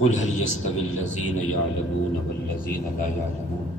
قل هل يستوي الذين يعلمون والذين لا يعلمون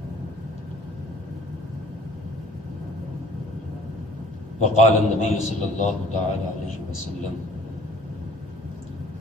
وقال النبي صلى الله تعالى عليه وسلم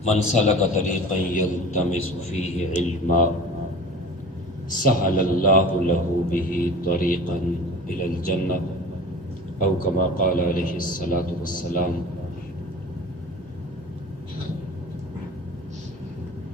من سلك طريقا يلتمس فيه علما سهل الله له به طريقا إلى الجنة أو كما قال عليه الصلاة والسلام۔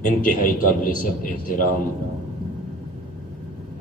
انتہائی قابل سب احترام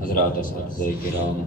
حضرات اساتذہ کرام،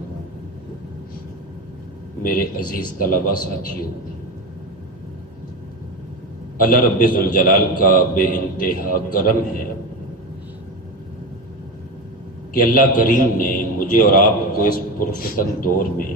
میرے عزیز طلباء ساتھیوں، اللہ رب ذوالجلال کا بے انتہا کرم ہے کہ اللہ کریم نے مجھے اور آپ کو اس پرفتن دور میں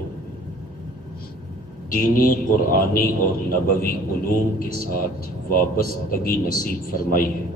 دینی، قرآنی اور نبوی علوم کے ساتھ وابستگی نصیب فرمائی ہے۔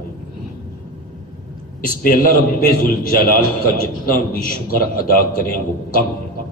اس پہ اللہ رب ذوالجلال کا جتنا بھی شکر ادا کریں وہ کم ہے۔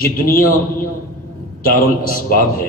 یہ دنیا دارالاسباب ہے۔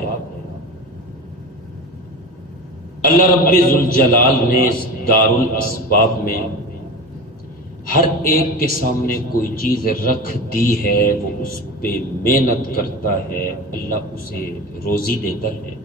اللہ رب ذوالجلال نے اس دارالاسباب میں ہر ایک کے سامنے کوئی چیز رکھ دی ہے، وہ اس پہ محنت کرتا ہے، اللہ اسے روزی دیتا ہے۔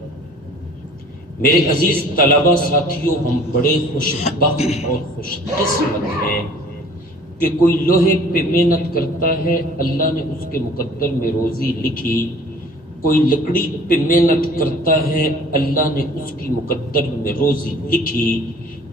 میرے عزیز طلباء ساتھیوں، ہم بڑے خوش بخت اور خوش قسمت ہیں کہ کوئی لوہے پہ محنت کرتا ہے، اللہ نے اس کے مقدر میں روزی لکھی۔ کوئی لکڑی پہ محنت کرتا ہے، اللہ نے اس کی مقدر میں روزی لکھی۔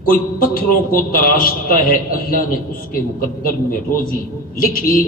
کوئی پتھروں کو تراشتا ہے، اللہ نے اس کے مقدر میں روزی لکھی۔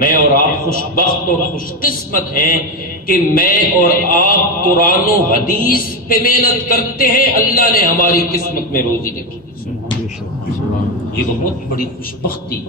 میں اور آپ خوش بخت اور خوش قسمت ہیں کہ میں اور آپ قرآن و حدیث پہ محنت کرتے ہیں، اللہ نے ہماری قسمت میں روزی لکھی۔ یہ بہت بڑی خوش بختی،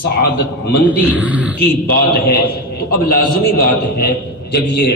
سعادت مندی کی بات ہے۔ تو اب لازمی بات ہے، جب یہ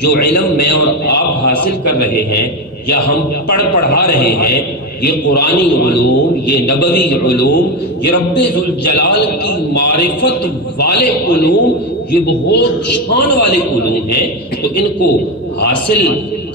جو علم میں اور آپ حاصل کر رہے ہیں یا ہم پڑھا رہے ہیں، یہ قرآنی علوم، یہ نبوی علوم، یہ رب ذوالجلال کی معرفت والے علوم، یہ بہت شان والے علوم ہیں۔ تو ان کو حاصل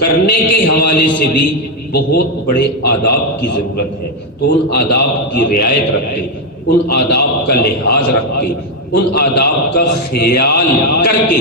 کرنے کے حوالے سے بھی بہت بڑے آداب کی ضرورت ہے۔ تو ان آداب کی رعایت رکھ کے، ان آداب کا لحاظ رکھ کے، ان آداب کا خیال کر کے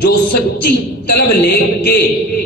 جو سچی طلب لے کے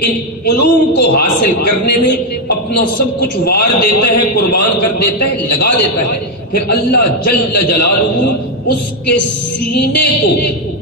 ان علوم کو حاصل کرنے میں اپنا سب کچھ وار دیتا ہے، قربان کر دیتا ہے، لگا دیتا ہے، پھر اللہ جل جلالہ اس کے سینے کو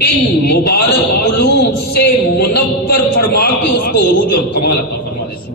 ان مبارک علوم سے منور فرما کے اس کو عروج اور کمال عطا فرما دیتا ہے۔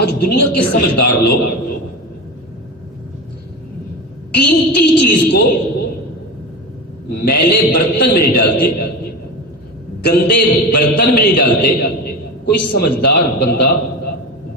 آج دنیا کے سمجھدار لوگ قیمتی چیز کو میلے برتن میں نہیں ڈالتے، گندے برتن میں نہیں ڈالتے۔ کوئی سمجھدار بندہ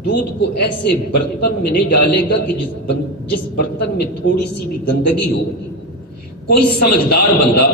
دودھ کو ایسے برتن میں نہیں ڈالے گا کہ جس برتن میں تھوڑی سی بھی گندگی ہو۔ کوئی سمجھدار بندہ،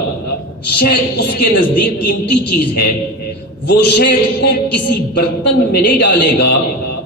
شہد اس کے نزدیک قیمتی چیز ہے، وہ شہد کو کسی برتن میں نہیں ڈالے گا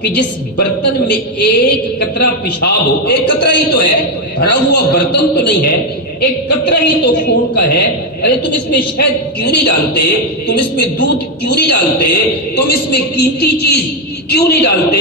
کہ جس برتن میں ایک قطرہ پیشاب ہو۔ ایک قطرہ ہی تو ہے، بھرا ہوا برتن تو نہیں ہے، ایک قطرہ ہی تو خون کا ہے۔ ارے تم اس میں شہد کیوں نہیں ڈالتے؟ تم اس میں دودھ کیوں نہیں ڈالتے؟ تم اس میں قیمتی چیز کیوں نہیں ڈالتے؟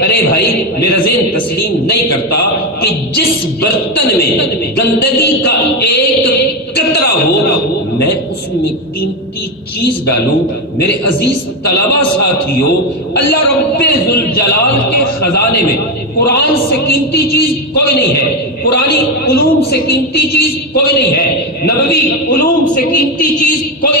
ارے بھائی، میرا ذہن تسلیم نہیں کرتا کہ جس برتن میں گندگی کا ایک قطرہ ہو، میں اس میں قیمتی چیز ڈالوں۔ میرے عزیز طلباء ساتھیوں، اللہ رب ذوالجلال کے خزانے میں قرآن سے قیمتی چیز کوئی نہیں ہے، قرآنی علوم سے قیمتی چیز کوئی نہیں ہے، نبوی علوم سے قیمتی چیز کوئی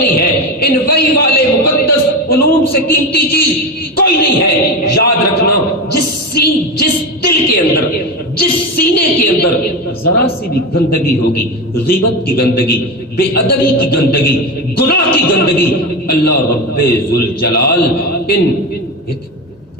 نہیں ہے، ان وحی والے مقدس علوم سے قیمتی چیز کوئی نہیں ہے۔ یاد رکھنا، جس دل کے اندر، جس سینے کے اندر ذرا سی بھی گندگی ہوگی، غیبت کی گندگی، بے ادبی کی گندگی، گناہ کی گندگی، اللہ رب ذوالجلال ان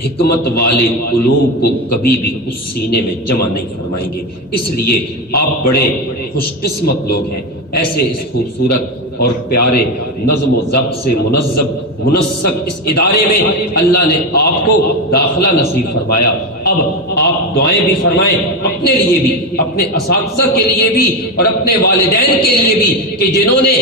حکمت والے علوم کو کبھی بھی اس سینے میں جمع نہیں فرمائیں گے۔ اس لیے آپ بڑے خوش قسمت لوگ ہیں، ایسے اس خوبصورت اور پیارے نظم و ضبط سے منسق اس ادارے میں اللہ نے آپ کو داخلہ نصیب فرمایا۔ اب آپ دعائیں بھی فرمائیں اپنے لیے بھی، اپنے اساتذہ کے لیے بھی اور اپنے والدین کے لیے بھی کہ جنہوں نے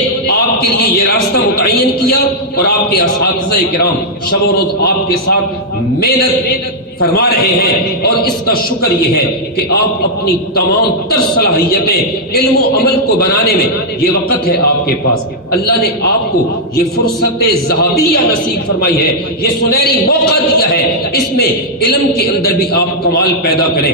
آپ کے لیے یہ راستہ متعین کیا، اور آپ کے اساتذہ کرام شب و روز آپ کے ساتھ محنت فرما رہے ہیں، اور اس کا شکر یہ ہے کہ آپ اپنی تمام تر صلاحیتیں علم و عمل کو بنانے میں یہ وقت ہے آپ کے پاس۔ اللہ نے آپ کو یہ فرصت ذہبیہ نصیب فرمائی ہے، یہ سنہری موقع دیا ہے، اس میں علم کے اندر بھی آپ کمال پیدا کریں،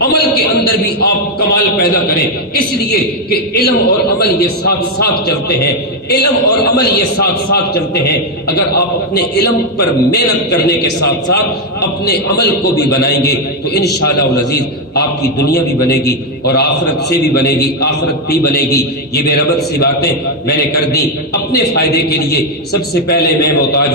عمل کے اندر بھی آپ کمال پیدا کریں، اس لیے کہ علم اور عمل یہ ساتھ ساتھ چلتے ہیں، علم اور عمل یہ ساتھ ساتھ چلتے ہیں۔ اگر آپ اپنے علم پر محنت کرنے کے ساتھ ساتھ اپنے عمل کو بھی بنائیں گے تو انشاءاللہ العزیز آپ کی دنیا بھی بنے گی اور آخرت سے بھی بنے گی، آخرت بھی بنے گی۔ یہ بے ربط سی باتیں میں نے کر دی اپنے فائدے کے لیے۔ سب سے پہلے میں محتاج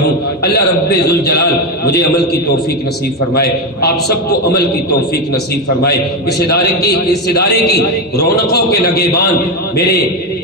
ہوں، اللہ رب ذوالجلال مجھے عمل کی توفیق نصیب فرمائے، آپ سب کو عمل کی توفیق نصیب فرمائے۔ اس ادارے کی رونقوں کے نگہبان میرے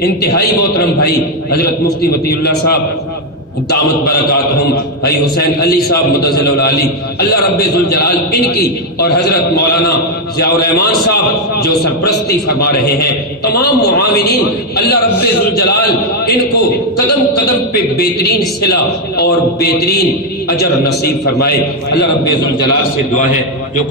انتہائی محترم بھائی حضرت مفتی وتی اللہ صاحب دامت برکاتہم، بھائی حسین علی صاحب مدظل العالی، اللہ رب ذوالجلال ان کی اور حضرت مولانا ضیاء الرحمن صاحب جو سرپرستی فرما رہے ہیں، تمام معاونین، اللہ رب ذوالجلال ان کو قدم قدم پہ بہترین صلہ اور بہترین اجر نصیب فرمائے۔ اللہ رب ذوالجلال سے دعا ہے جو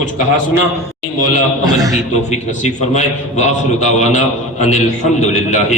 کچھ کہا سنا مولا عمل کی توفیق نصیب فرمائے۔ وآخر دعوانا ان الحمد للہ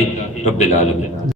رب العالمین۔